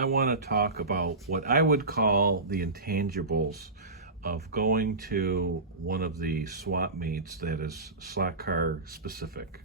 I want to talk about what I would call the intangibles of going to one of the swap meets that is slot car specific.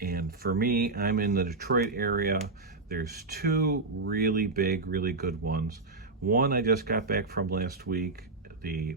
And for me, I'm in the Detroit area. There's two really big, really good ones. One I just got back from last week,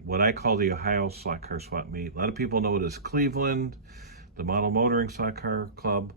what I call the Ohio Slot Car Swap Meet. A lot of people know it as Cleveland, the Model Motoring Slot Car Club.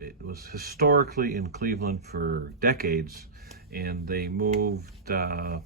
It was historically in Cleveland for decades, and they moved, I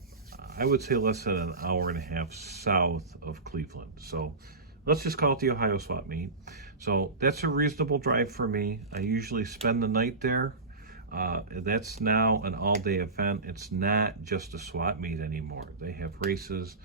would say, less than an hour and a half south of Cleveland. So let's just call it the Ohio Swap Meet. So that's a reasonable drive for me. I usually spend the night there. That's now an all-day event. It's not just a swap meet anymore. They have races,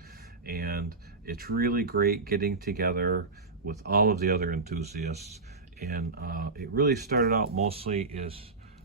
and it's really great getting together with all of the other enthusiasts. And it really started out mostly is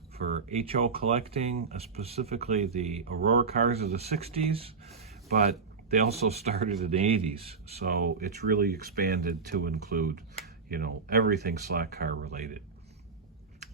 for HO collecting, specifically the Aurora cars of the 60s, but they also started in the 80s. So it's really expanded to include, everything slot car related.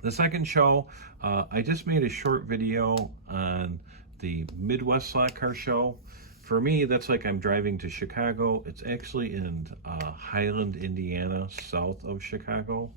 The second show, I just made a short video on the Midwest Slot Car Show. For me, that's like I'm driving to Chicago. It's actually in Highland, Indiana, south of Chicago.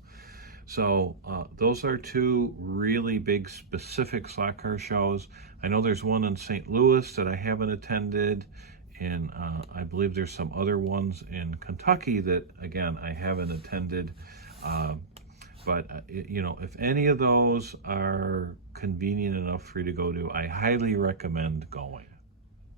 So those are two really big specific slot car shows. I know there's one in St. Louis that I haven't attended, and I believe there's some other ones in Kentucky that, again, I haven't attended. But if any of those are convenient enough for you to go to, I highly recommend going.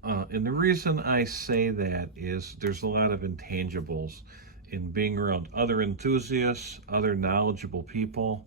And the reason I say that is there's a lot of intangibles in being around other enthusiasts, other knowledgeable people.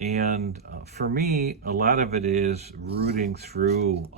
And for me, a lot of it is rooting through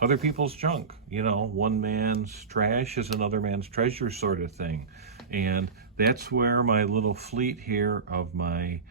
other people's junk. One man's trash is another man's treasure sort of thing. And that's where my little fleet here of my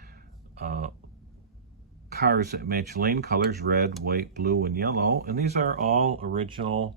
cars that match lane colors, red, white, blue, and yellow. And these are all original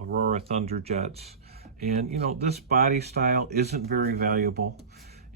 Aurora Thunderjets. And, this body style isn't very valuable,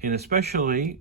and especially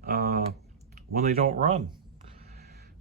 when they don't run.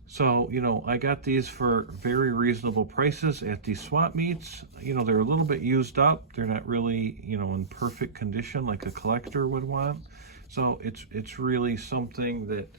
So, I got these for very reasonable prices at these swap meets. They're a little bit used up. They're not really, in perfect condition like a collector would want. So it's really something that,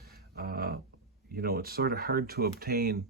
it's sort of hard to obtain,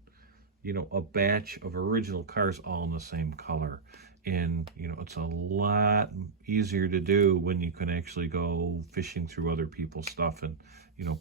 a batch of original cars all in the same color. And, it's a lot easier to do when you can actually go fishing through other people's stuff and,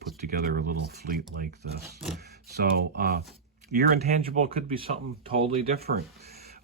put together a little fleet like this. So your intangible could be something totally different.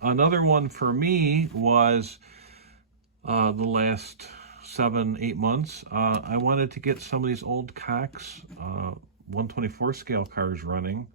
Another one for me was the last 7-8 months. I wanted to get some of these old Cox 124 scale cars running,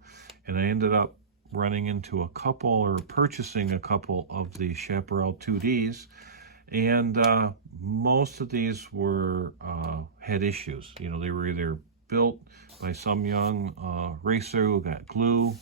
and I ended up running into a couple or purchasing a couple of the Chaparral 2Ds, and most of these were had issues. They were either built by some young racer who got glue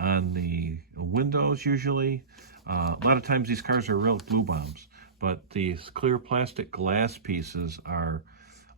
on the windows usually. A lot of times these cars are real glue bombs, but these clear plastic glass pieces are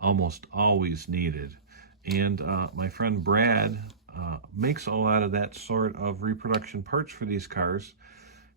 almost always needed. And my friend Brad makes a lot of that sort of reproduction parts for these cars.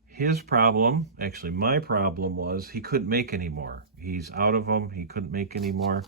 His problem, actually my problem, was he couldn't make any more. He's out of them. He couldn't make any more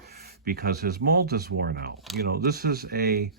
because his mold is worn out. This is a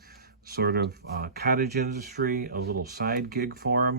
sort of cottage industry, a little side gig for him.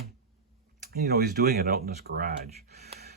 He's doing it out in his garage.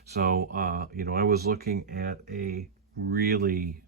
So, I was looking at a really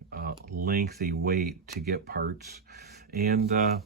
lengthy wait to get parts, and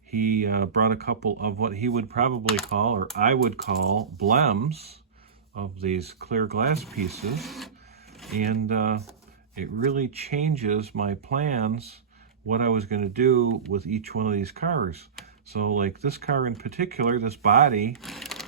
he brought a couple of what he would probably call, or I would call, blems of these clear glass pieces, and it really changes my plans, what I was going to do with each one of these cars. So like this car in particular, this body,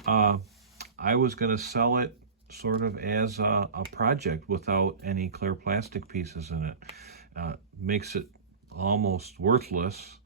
I was going to sell it sort of as a project without any clear plastic pieces in it. Makes it almost worthless.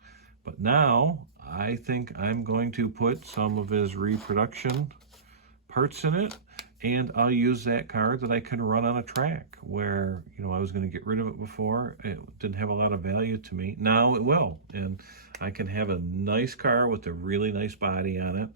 But now I think I'm going to put some of his reproduction parts in it, and I'll use that car that I can run on a track where, I was going to get rid of it before. It didn't have a lot of value to me. Now it will. And I can have a nice car with a really nice body on it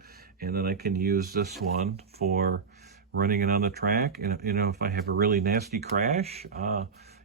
and then I can use this one for running it on the track. And you know, if I have a really nasty crash,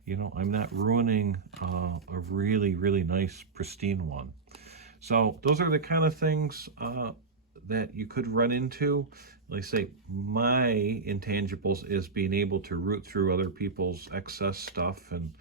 you know, I'm not ruining a really, really nice, pristine one. So those are the kind of things that you could run into. Like I say, my intangibles is being able to root through other people's excess stuff and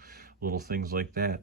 little things like that.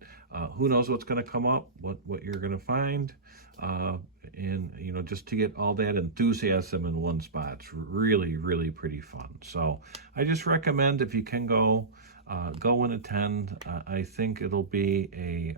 Who knows what's going to come up, what you're going to find, and you know, just to get all that enthusiasm in one spot, it's really, really pretty fun. So I just recommend, if you can go and attend. I think it'll be a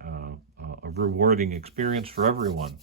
rewarding experience for everyone.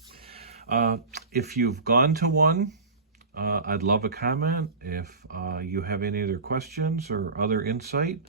If you've gone to one, I'd love a comment. If you have any other questions or other insight,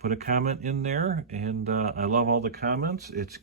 put a comment in there. And I love all the comments. It's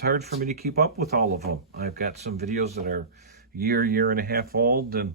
hard for me to keep up with all of them. I've got some videos that are year and a half old, and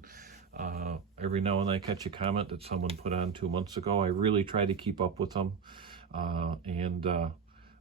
every now and then I catch a comment that someone put on 2 months ago. I really try to keep up with them.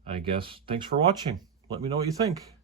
I guess thanks for watching. Let me know what you think.